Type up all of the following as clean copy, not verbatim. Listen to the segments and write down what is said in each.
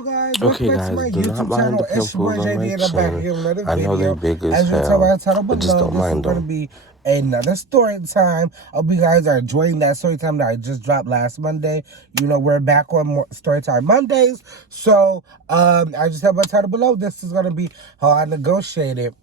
guys, welcome Okay, back to guys, my do not YouTube mind channel. the It's your boy pimples on JD my and I'm back chin. here with another I know they video. big as As you can tell by hell, the title but just below, don't this is mind going to them. be another story time. I hope you guys are enjoying that story time that I just dropped last Monday. You know, we're back on more story time Mondays. So, I just have my title below. This is going to be how I negotiated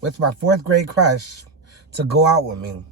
with my 4th grade crush to go out with me.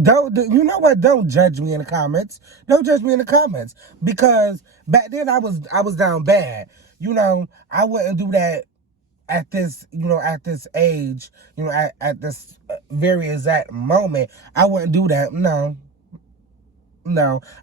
Don't, you know what? Don't judge me in the comments. Don't judge me in the comments, because back then I was down bad. You know, I wouldn't do that at this, at this age, at this very exact moment. I wouldn't do that. No,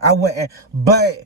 I wouldn't. But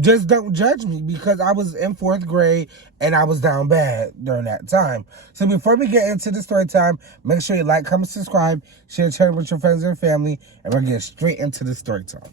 just don't judge me, because I was in 4th grade and I was down bad during that time. So before we get into the story time, make sure you like, comment, subscribe, share it with your friends and family, and we're going to get straight into the story time.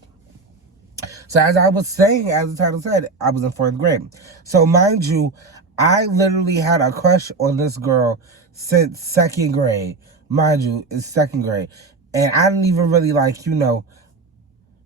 So as I was saying, as the title said, I was in 4th grade. So mind you, I literally had a crush on this girl since 2nd grade. Mind you, it's 2nd grade. And I didn't even really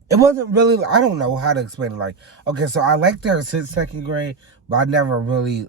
it wasn't really, I don't know how to explain it. Okay, so I liked her since 2nd grade, but I never really,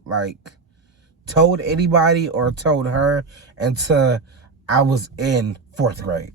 told anybody or told her until I was in 4th grade.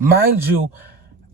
Mind you,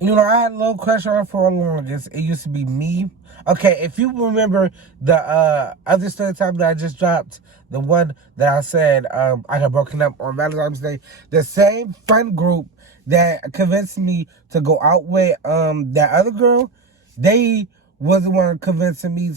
I had a little crush on her for the longest. It used to be me. Okay, if you remember the other story time that I just dropped, the one that I said I got broken up on Valentine's Day, the same friend group that convinced me to go out with that other girl, they was the one convincing me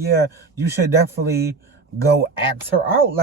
yeah, you should definitely go ask her out.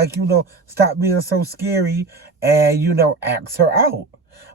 Stop being so scary and, ask her out.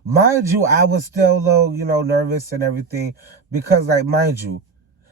Mind you, I was still a little, nervous and everything, because, mind you,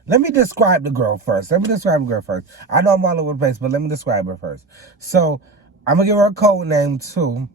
let me describe the girl first. I know I'm all over the place, but let me describe her first. So, I'm going to give her a code name, too.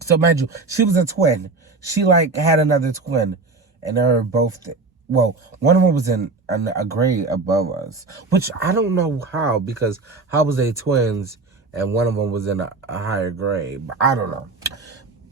So, mind you, she was a twin. She, had another twin, and they were both, well, one of them was in a grade above us, which I don't know how, because how was they twins, and one of them was in a higher grade, but I don't know.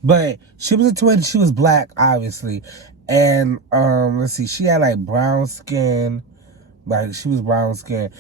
But she was a twin. She was black, obviously. And let's see, she had brown skin. She was brown skin.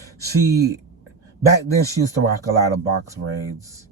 Back then she used to rock a lot of box braids.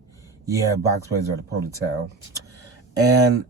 Yeah, box braids or the ponytail. And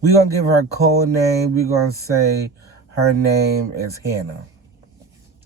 we're gonna give her a code name. We're gonna say her name is Hannah.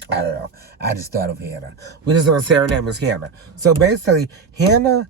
I don't know. I just thought of Hannah. We're just gonna say her name is Hannah. So basically, Hannah,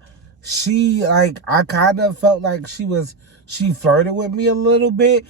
I kind of felt like she flirted with me a little bit,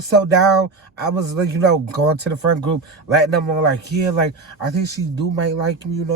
so down. I was going to the friend group, letting them know yeah, I think she might like me,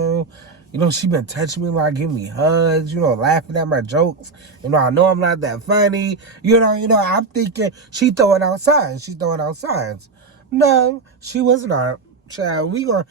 she been touching me, giving me hugs, laughing at my jokes. I know I'm not that funny. I'm thinking she throwing out signs. No, she was not. Child, we gonna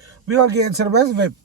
get into the rest of it.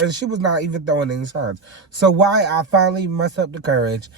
And she was not even throwing any signs. So why I finally messed up the courage,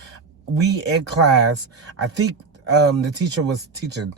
we in class, I think the teacher was teaching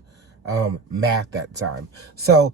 math that time. So,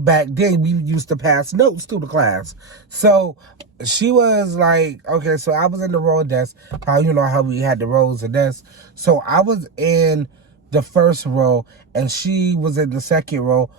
back then we used to pass notes to the class. So she was okay, so I was in the row desk, how we had the rows of desks. So I was in the first row and she was in the second row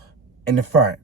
in the front.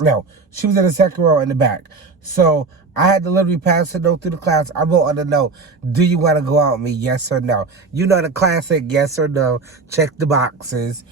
No, she was in the second row in the back. So I had to literally pass the note through the class. I wrote on the note, do you want to go out with me, yes or no? The classic yes or no, check the boxes,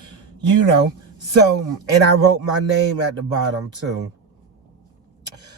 So, and I wrote my name at the bottom too.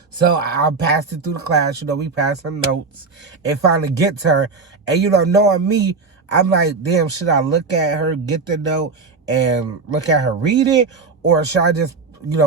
So I passed it through the class, we passed some notes. It finally gets her. And, knowing me, I'm like, damn, should I look at her, get the note, and look at her read it? Or should I just,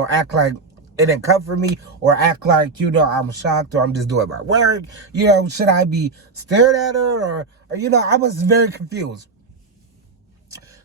act like it didn't come for me, or act like, I'm shocked, or I'm just doing my work? Should I be staring at her? Or I was very confused.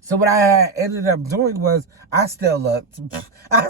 So what I had ended up doing was I still looked. I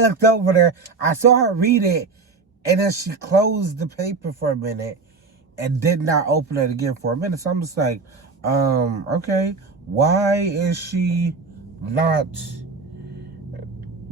looked over there. I saw her read it, and then she closed the paper for a minute and did not open it again for a minute. So I'm just like, okay, why is she not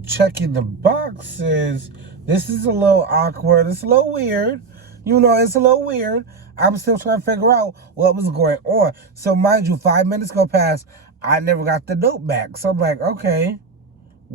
checking the boxes? This is a little awkward. It's a little weird. It's a little weird. I'm still trying to figure out what was going on. So mind you, 5 minutes go past. I never got the note back. So I'm like, okay,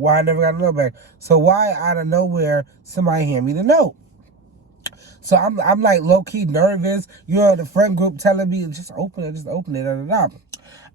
Why I never got a note back? So why out of nowhere somebody hand me the note? So I'm like low key nervous. You know, the friend group telling me just open it, da da da.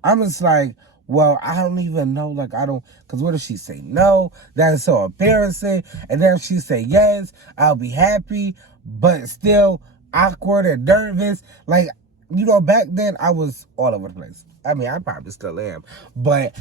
I'm just like, well, I don't even know. Like, I don't, because what if she say no? That is so embarrassing. And then if she say yes, I'll be happy, but still awkward and nervous. Like, you know, back then I was all over the place. I mean, I probably still am, but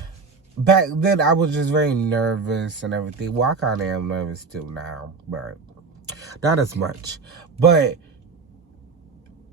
back then I was just very nervous and everything. Well, I kind of am nervous still now, but not as much. But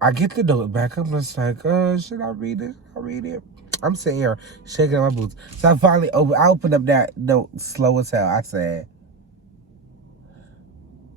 I get the note back. I'm just like, should I read it? I read it. I'm sitting here shaking my boots. So I finally opened up that note slow as hell. I said,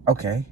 okay.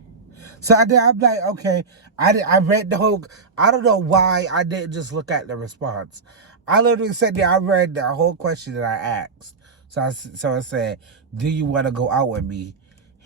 So I did. I'm like, okay. I read the whole. I don't know why I didn't just look at the response. I literally said that I read the whole question that I asked. So I said, do you want to go out with me,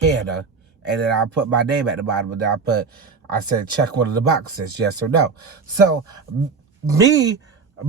Hannah? And then I put my name at the bottom, and then I said, check one of the boxes, yes or no. So me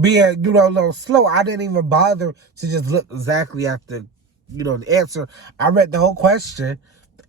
being, you know, a little slow, I didn't even bother to just look exactly at the, you know, the answer. I read the whole question,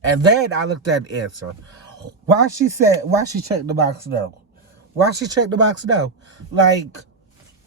and then I looked at the answer. Why she checked the box no? Why she checked the box no? Like,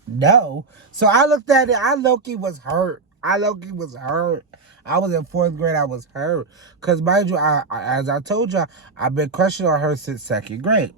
no. So I looked at it. I low-key was hurt. I was in fourth grade. I was hurt. Because, mind you, as I told you, I've been crushing on her since second grade.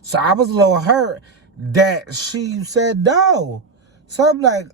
So I was a little hurt that she said no. So I'm like,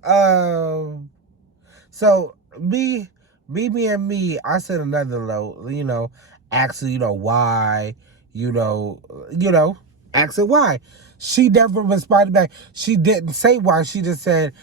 So me, I said another note, you know, asking, you know, why, you know, asking why. She never responded back. She didn't say why. She just said,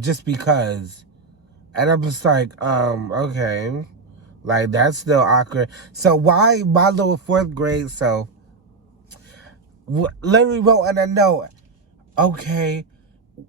just because. And I'm just like, okay. Like, that's still awkward. So why my little fourth grade self literally wrote in a note, okay,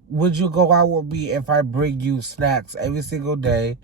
would you go out with me if I bring you snacks every single day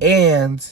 and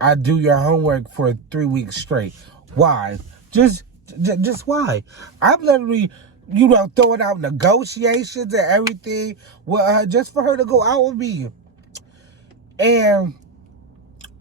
I do your homework for 3 weeks straight? Why? Just why? I'm literally, you know, throwing out negotiations and everything with her just for her to go out with me. And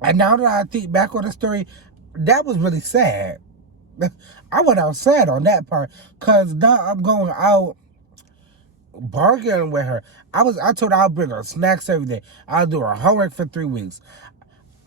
now that I think back on the story, that was really sad. I went out sad on that part because now I'm going out bargaining with her. I told her I'll bring her snacks every day. I'll do her homework for 3 weeks.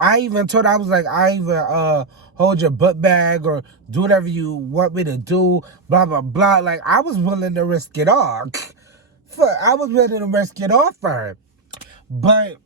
I even told her, I was like, I even hold your book bag or do whatever you want me to do, blah, blah, blah. Like, I was willing to risk it all. I was ready to risk it all for her. But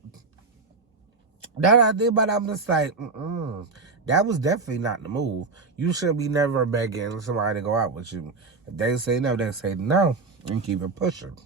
now that I think about it, I'm just like, that was definitely not the move. You shouldn't be never begging somebody to go out with you. If they say no, they say no, and keep it pushing.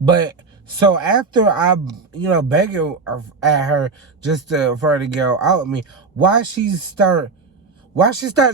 But so after I, you know, begging at her just for her to go out with me, why she start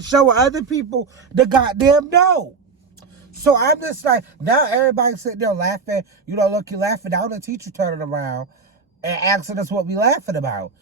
showing other people the goddamn no? So I'm just like, now everybody's sitting there laughing, you know, look, you laughing. Now the teacher turning around and asking us what we laughing about.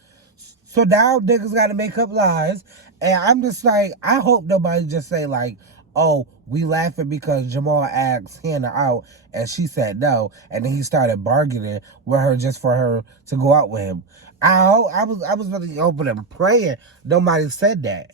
So now niggas got to make up lies. And I'm just like, I hope nobody just say like, oh, we laughing because Jamal asked Hannah out and she said no. And then he started bargaining with her just for her to go out with him. I was really hoping and praying nobody said that.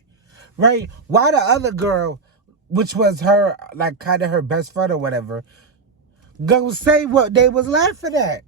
Right? Why the other girl, which was her, like kind of her best friend or whatever, go say what they was laughing at?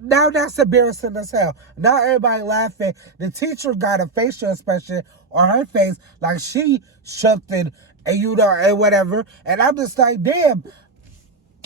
Now that's embarrassing as hell. Now everybody laughing. The teacher got a facial expression on her face like she shook and you know, and whatever. And I'm just like, damn,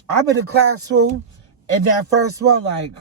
I'm in the classroom and that first one, like,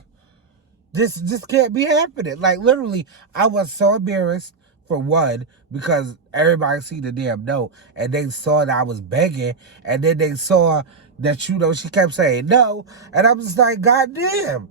this can't be happening. Like, literally, I was so embarrassed, for one, because everybody see the damn note, and they saw that I was begging, and then they saw that, you know, she kept saying no, and I was just like, God damn.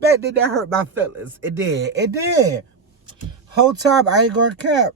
Man, did that hurt my feelings? It did. Whole time, I ain't gonna cap.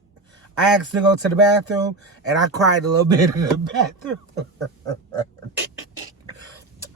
I asked to go to the bathroom, and I cried a little bit in the bathroom.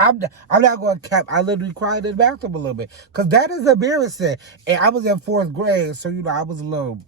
I'm not going to cap. I literally cried in the bathroom a little bit. Because that is embarrassing. And I was in fourth grade, so, you know, I was a little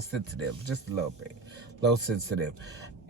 sensitive. Just a little bit. A little sensitive.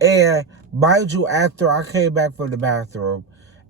And mind you, after I came back from the bathroom,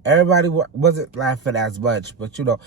Everybody wasn't laughing as much, but you know,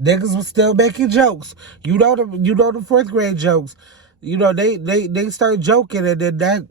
niggas was still making jokes. You know the fourth grade jokes. You know they start joking, and then that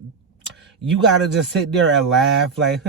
you gotta just sit there and laugh like.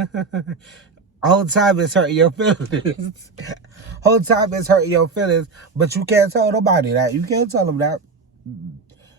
Whole time it's hurting your feelings. Whole time it's hurting your feelings, but you can't tell nobody that. You can't tell them that.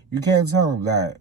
You can't tell them that,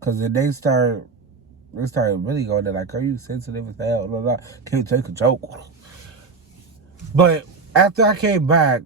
cause then they start really going there like, are you sensitive as hell? Blah, blah. Can't take a joke. But after I came back,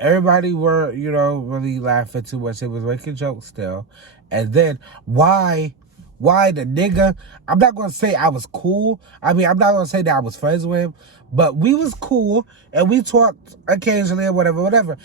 everybody were, you know, really laughing too much. It was making jokes still. And then why the nigga, I'm not gonna say I was cool. I mean, I'm not gonna say that I was friends with him, but we was cool and we talked occasionally or whatever.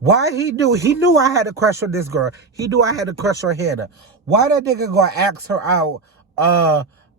Why he knew I had a crush on this girl. He knew I had a crush on Hannah. Why that nigga gonna ask her out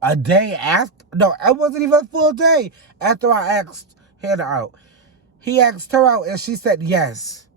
a day after? No, it wasn't even a full day after I asked Hannah out. He asked her out and she said yes.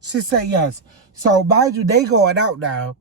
She said yes. So mind you, they going out now.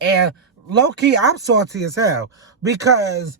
And low-key, I'm salty as hell. Because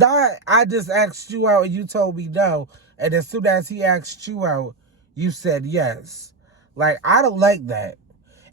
I just asked you out and you told me no. And as soon as he asked you out, you said yes. Like, I don't like that.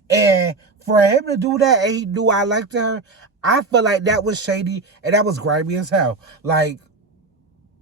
And for him to do that and he knew I liked her, I feel like that was shady and that was grimy as hell. Like,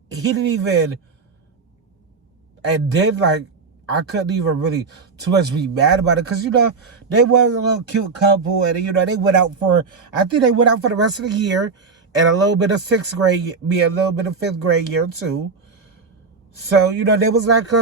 he didn't even... And then, like, I couldn't even really too much be mad about it because, you know, they was a little cute couple and, you know, they went out for, I think they went out for the rest of the year and a little bit of sixth grade, a little bit of fifth grade year too. So, you know, they was like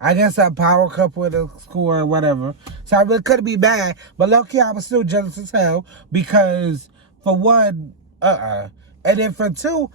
I guess a power couple in the school or whatever. So I really couldn't be mad, but low-key I was still jealous as hell because for one, and then for two,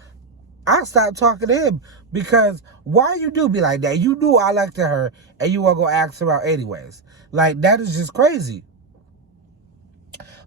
I stopped talking to him because why you do be like that? You knew I liked her and you were going to ask her out anyways. Like, that is just crazy.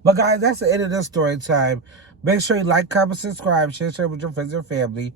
But guys, that's the end of this story time. Make sure you like, comment, subscribe, share with your friends and family.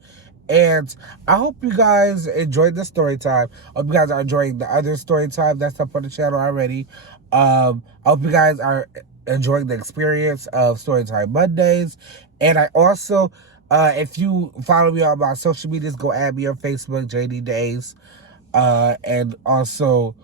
And I hope you guys enjoyed the story time. I hope you guys are enjoying the other story time that's up on the channel already. I hope you guys are enjoying the experience of Storytime Mondays. And I also... if you follow me on my social medias, go add me on Facebook, JD Days. And also,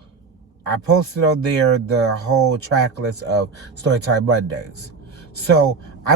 I posted on there the whole track list of Storytime Mondays. So, I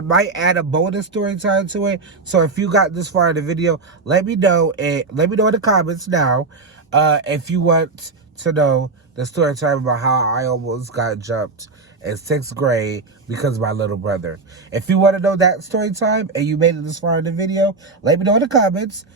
might add a bonus story time to it. So, if you got this far in the video, let me know. And let me know in the comments now if you want to know the story time about how I almost got jumped in 6th grade because of my little brother. If you want to know that story time and you made it this far in the video, let me know in the comments.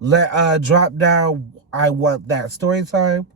Drop down, I want that story time.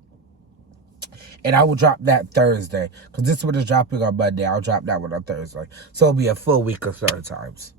And I will drop that Thursday. Because this one is dropping on Monday. I'll drop that one on Thursday. So it'll be a full week of story times.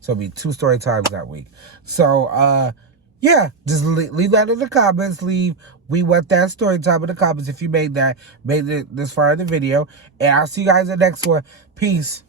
So it'll be 2 story times that week. So, yeah, just leave that in the comments. We want that story time in the comments if you made it this far in the video. And I'll see you guys in the next one. Peace.